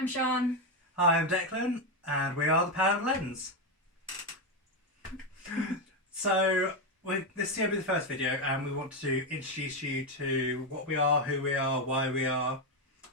I'm Sean. Hi, I'm Declan, and we are the Powdered Lens. So, this is going to be the first video, and we want to introduce you to what we are, who we are, why we are,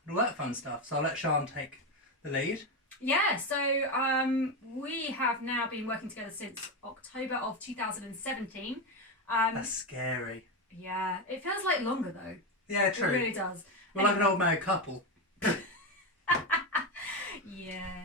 and all that fun stuff. So I'll let Sean take the lead. Yeah, so we have now been working together since October of 2017. That's scary. Yeah, it feels like longer though. Yeah, true. It really does. We're like an old married couple. Yeah.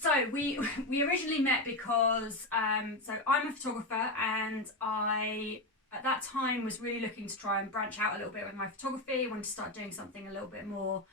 So we originally met because so I'm a photographer, and I at that time was really looking to try and branch out a little bit with my photography. I wanted to start doing something a little bit more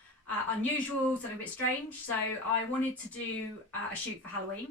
unusual, something a bit strange. So I wanted to do a shoot for Halloween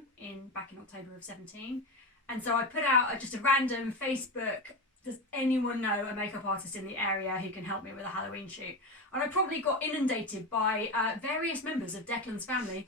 back in October of 17, and so I put out just a random Facebook. Does anyone know a makeup artist in the area who can help me with a Halloween shoot? And I probably got inundated by various members of Declan's family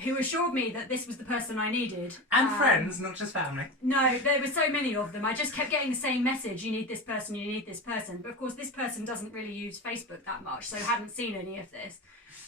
who assured me that this was the person I needed. And friends, not just family. No, there were so many of them. I just kept getting the same message, you need this person, you need this person. But of course, this person doesn't really use Facebook that much, so hadn't seen any of this.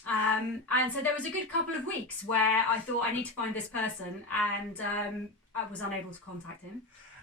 And so there was a good couple of weeks where I thought I need to find this person, and I was unable to contact him.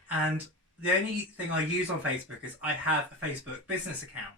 And the only thing I use on Facebook is I have a Facebook business account.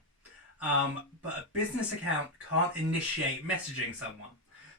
But a business account can't initiate messaging someone.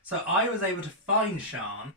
So I was able to find Sian,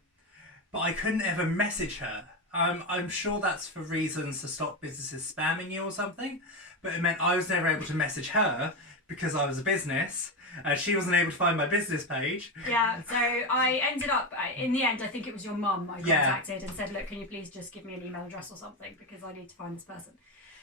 but I couldn't ever message her. I'm sure that's for reasons to stop businesses spamming you or something, but it meant I was never able to message her because I was a business. She wasn't able to find my business page. Yeah, so I ended up, in the end, I think it was your mum I contacted and said, look, can you please just give me an email address or something because I need to find this person.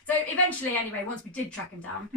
So eventually, anyway, once we did track him down,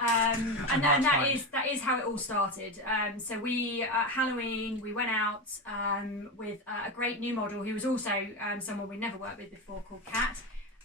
and that is how it all started. So we, at Halloween, we went out with a great new model who was also someone we'd never worked with before, called Kat.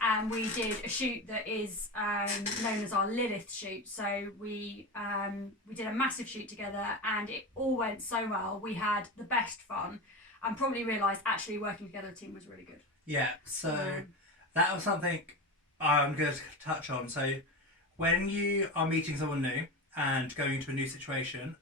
And we did a shoot that is known as our Lilith shoot. So we did a massive shoot together, and it all went so well. We had the best fun, and probably realised actually working together as a team was really good. Yeah, so that was something I'm going to touch on. So when you are meeting someone new and going into a new situation,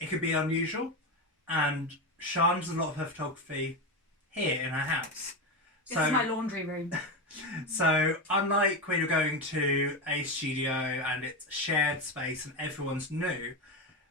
it could be unusual. And Sian does a lot of her photography here in her house. This is my laundry room. So unlike when you're going to a studio and it's shared space and everyone's new,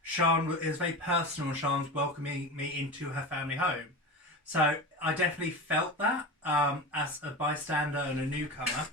Sian is very personal. Sian's welcoming me into her family home. So I definitely felt that as a bystander and a newcomer,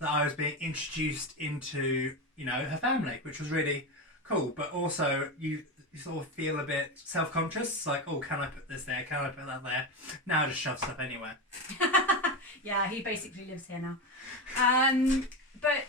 that I was being introduced into, her family, which was really cool. But also you sort of feel a bit self-conscious, like, oh, can I put this there? Can I put that there? Now I just shove stuff anywhere. Yeah, he basically lives here now. But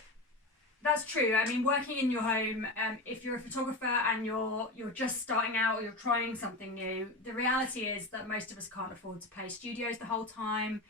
that's true. I mean, working in your home, if you're a photographer and you're just starting out or you're trying something new, the reality is that most of us can't afford to pay studios the whole time.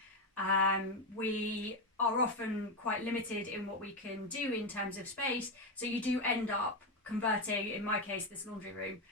We are often quite limited in what we can do in terms of space. So you do end up converting, in my case, this laundry room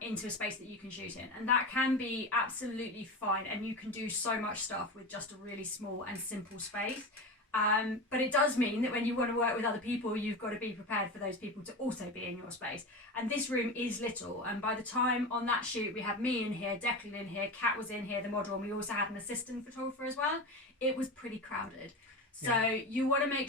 into a space that you can shoot in, and that can be absolutely fine, and you can do so much stuff with just a really small and simple space. But it does mean that when you want to work with other people, you've got to be prepared for those people to also be in your space. And this room is little, and by the time on that shoot we had me in here, Declan in here, Kat was in here, the model, and we also had an assistant photographer as well. It was pretty crowded. So you want to make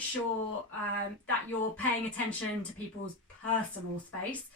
sure that you're paying attention to people's personal space,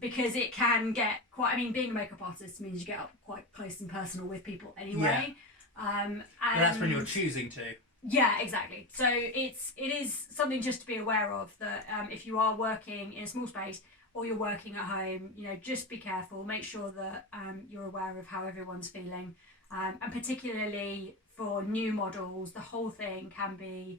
because it can get quite, being a makeup artist means you get up quite close and personal with people anyway. And that's when you're choosing to. Yeah, exactly. So it is something just to be aware of, that if you are working in a small space or you're working at home, just be careful, make sure that you're aware of how everyone's feeling, and particularly for new models, the whole thing can be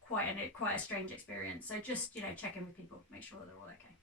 quite a strange experience. So just check in with people, make sure that they're all okay.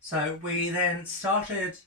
So we then started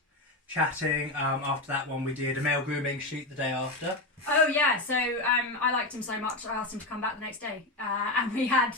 chatting. After that one, we did a male grooming shoot the day after. Oh yeah, so I liked him so much I asked him to come back the next day, and we had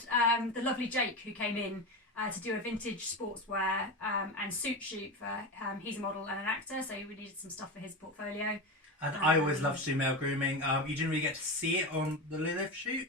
the lovely Jake who came in to do a vintage sportswear and suit shoot for he's a model and an actor, so we needed some stuff for his portfolio. And I always love to do male grooming. You didn't really get to see it on the Lilith shoot,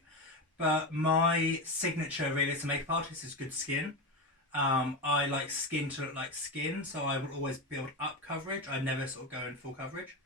but my signature really as a makeup artist is good skin. I like skin to look like skin, so I will always build up coverage. I never sort of go in full coverage.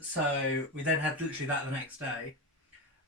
So we then had literally that the next day.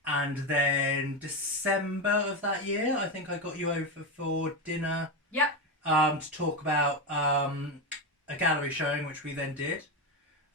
And then December of that year, I think I got you over for dinner. Yep. To talk about a gallery showing, which we then did,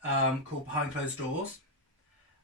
called Behind Closed Doors.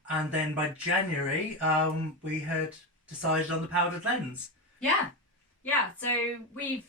And then by January, we had decided on the powdered lens. Yeah. Yeah, so we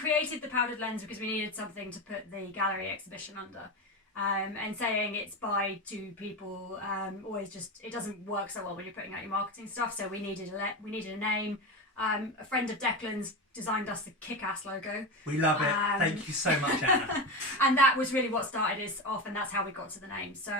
created the powdered lens because we needed something to put the gallery exhibition under. And saying it's by two people always just, it doesn't work so well when you're putting out your marketing stuff. So we needed a name. A friend of Declan's designed us the kick-ass logo. We love it. Thank you so much, Anna. And that was really what started us off, and that's how we got to the name. So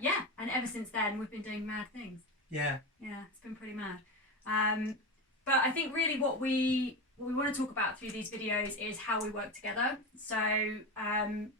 yeah, and ever since then we've been doing mad things. Yeah. Yeah, it's been pretty mad. But I think really what we want to talk about through these videos is how we work together. So go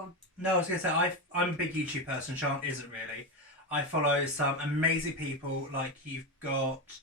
on. No, I was going to say, I'm a big YouTube person. Sean isn't really. I follow some amazing people, like you've got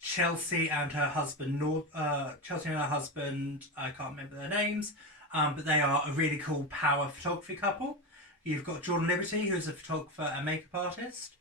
Chelsea and her husband, I can't remember their names, but they are a really cool power photography couple. You've got Jordan Liberty, who's a photographer and makeup artist.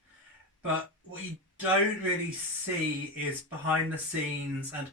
But what you don't really see is behind the scenes and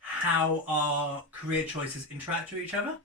how our career choices interact with each other.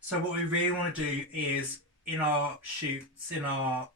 So what we really want to do is, in our shoots, in our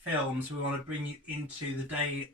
films, we want to bring you into the day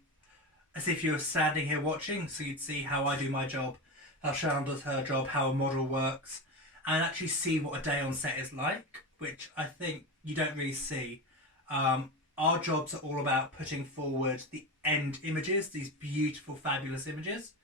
as if you were standing here watching, so you'd see how I do my job, how Sharon does her job, how a model works, and actually see what a day on set is like, which I think you don't really see. Our jobs are all about putting forward the end images, these beautiful, fabulous images.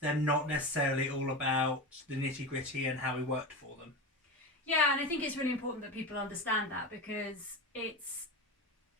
They're not necessarily all about the nitty-gritty and how we worked for them. Yeah, and I think it's really important that people understand that, because it's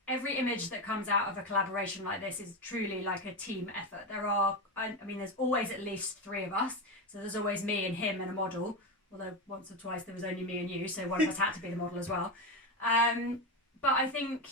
every image that comes out of a collaboration like this is truly like a team effort. There's always at least three of us. So there's always me and him and a model, although once or twice there was only me and you, so one of us had to be the model as well. But I think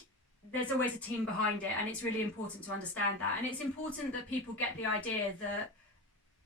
there's always a team behind it, and it's really important to understand that. And it's important that people get the idea that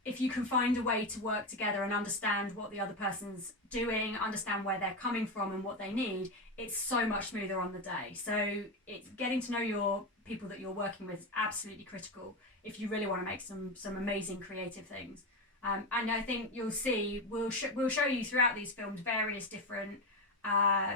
if you can find a way to work together and understand what the other person's doing, understand where they're coming from and what they need, it's so much smoother on the day. So it's getting to know your people that you're working with is absolutely critical if you really want to make some amazing creative things. And I think you'll see, we'll show you throughout these films various different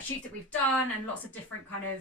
shoots that we've done and lots of different kind of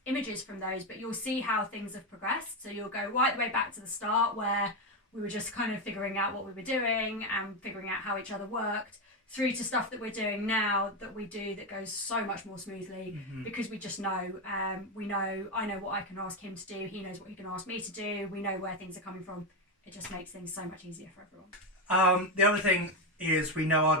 images from those, but you'll see how things have progressed. So you'll go right the way back to the start, where we were just kind of figuring out what we were doing and figuring out how each other worked, through to stuff that we're doing now that we do that goes so much more smoothly, because we just know, I know what I can ask him to do, he knows what he can ask me to do, we know where things are coming from. It just makes things so much easier for everyone. The other thing is we know our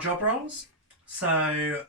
job roles. So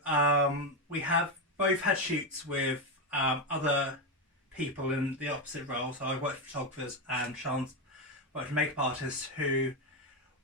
we have both had shoots with other people in the opposite role. So I've worked with photographers, and Sean's worked with makeup artists who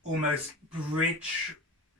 almost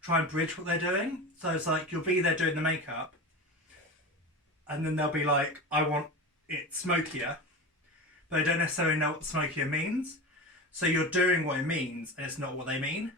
try and bridge what they're doing. So it's like, you'll be there doing the makeup, and then they'll be like, I want it smokier, but they don't necessarily know what smokier means. So you're doing what it means, and it's not what they mean.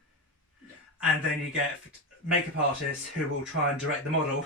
Yeah. And then you get makeup artists who will try and direct the model.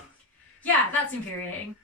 Yeah, that's infuriating.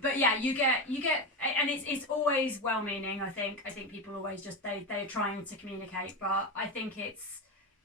But yeah, you get, and it's always well-meaning. I think people always just they're trying to communicate, but I think it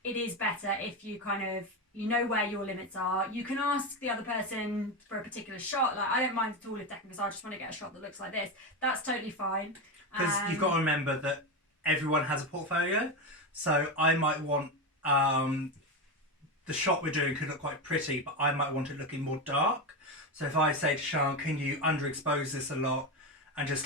is better if you kind of, you know where your limits are. You can ask the other person for a particular shot. Like, I don't mind at all if Declan goes, I just want to get a shot that looks like this. That's totally fine. Because you've got to remember that everyone has a portfolio. So I might want the shot we're doing could look quite pretty, but I might want it looking more dark. So if I say to Sean, can you underexpose this a lot and just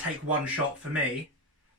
take one shot for me,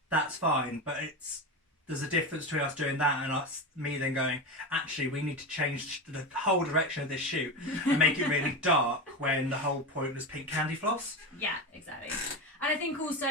that's fine. But there's a difference between us doing that and me then going, actually, we need to change the whole direction of this shoot and make it really dark, when the whole point was pink candy floss. Yeah, exactly. And I think also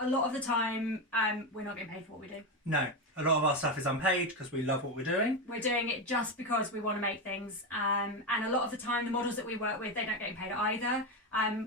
a lot of the time we're not getting paid for what we do. No. A lot of our stuff is unpaid because we love what we're doing. We're doing it just because we want to make things. And a lot of the time, the models that we work with, they don't get paid either.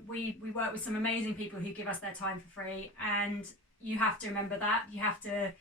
We work with some amazing people who give us their time for free. And you have to remember that. You have to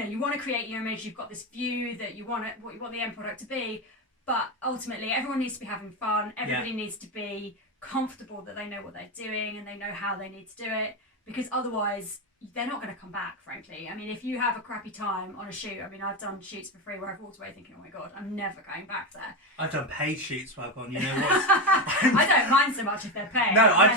you want to create your image, you've got this view that you want what you want the end product to be, but ultimately everyone needs to be having fun. Everybody needs to be comfortable that they know what they're doing and they know how they need to do it, because otherwise they're not going to come back, frankly. I mean, if you have a crappy time on a shoot, I mean, I've done shoots for free where I've walked away thinking, oh my God, I'm never going back there. I've done paid shoots where I've gone, you know what? I don't mind so much if they're paid. No, I've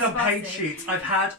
done paid shoots. I had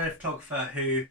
a photographer who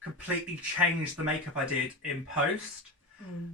completely changed the makeup I did in post,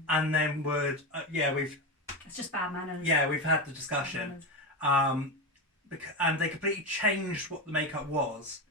and then it's just bad manners. Yeah, we've had the discussion, and they completely changed what the makeup was,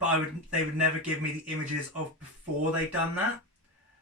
but they would never give me the images of before they'd done that,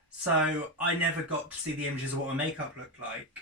so I never got to see the images of what my makeup looked like.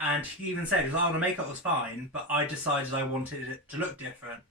And he even said, the makeup was fine, but I decided I wanted it to look different.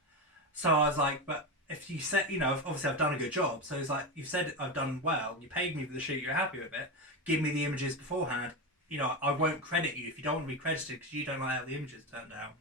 So I was like, but if you said, obviously I've done a good job. So it's like, you've said I've done well, you paid me for the shoot, you're happy with it, give me the images beforehand. I won't credit you if you don't want to be credited because you don't like how the images turned out.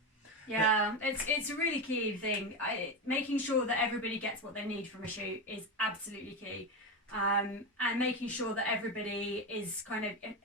Yeah, it's a really key thing. Making sure that everybody gets what they need from a shoot is absolutely key. And making sure that everybody is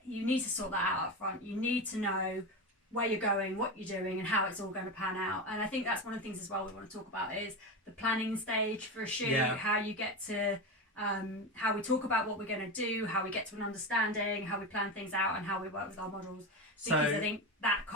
you need to sort that out up front. You need to know where you're going, what you're doing, and how it's all going to pan out. And I think that's one of the things as well we want to talk about is the planning stage for a shoot, how you get to, how we talk about what we're going to do, how we get to an understanding, how we plan things out, and how we work with our models. Because I think that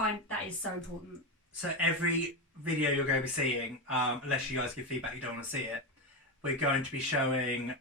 is so important. So every video you're going to be seeing, unless you guys give feedback you don't want to see it, we're going to be showing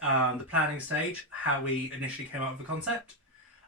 the planning stage, how we initially came up with the concept,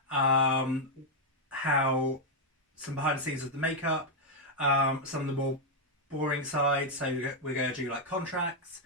how some behind the scenes of the makeup, some of the more boring sides. So we're going to do like contracts.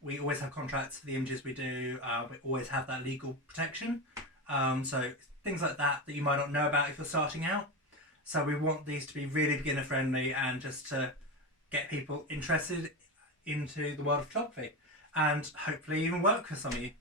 We always have contracts for the images we do. We always have that legal protection. So things like that you might not know about if you're starting out. So we want these to be really beginner friendly and just to get people interested into the world of photography and hopefully even work for some of you.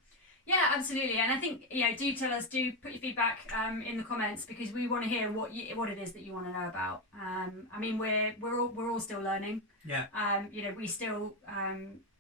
Yeah, absolutely. And I think, do tell us, do put your feedback in the comments, because we want to hear what it is that you want to know about. I mean, we're all still learning. Yeah. We still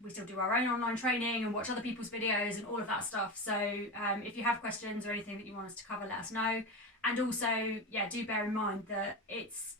do our own online training and watch other people's videos and all of that stuff. So if you have questions or anything that you want us to cover, let us know. And also, do bear in mind that it's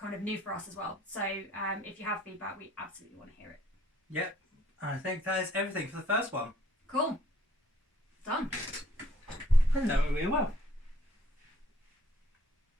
kind of new for us as well. So if you have feedback, we absolutely want to hear it. Yep. I think that is everything for the first one. Cool. Done. I know it really well.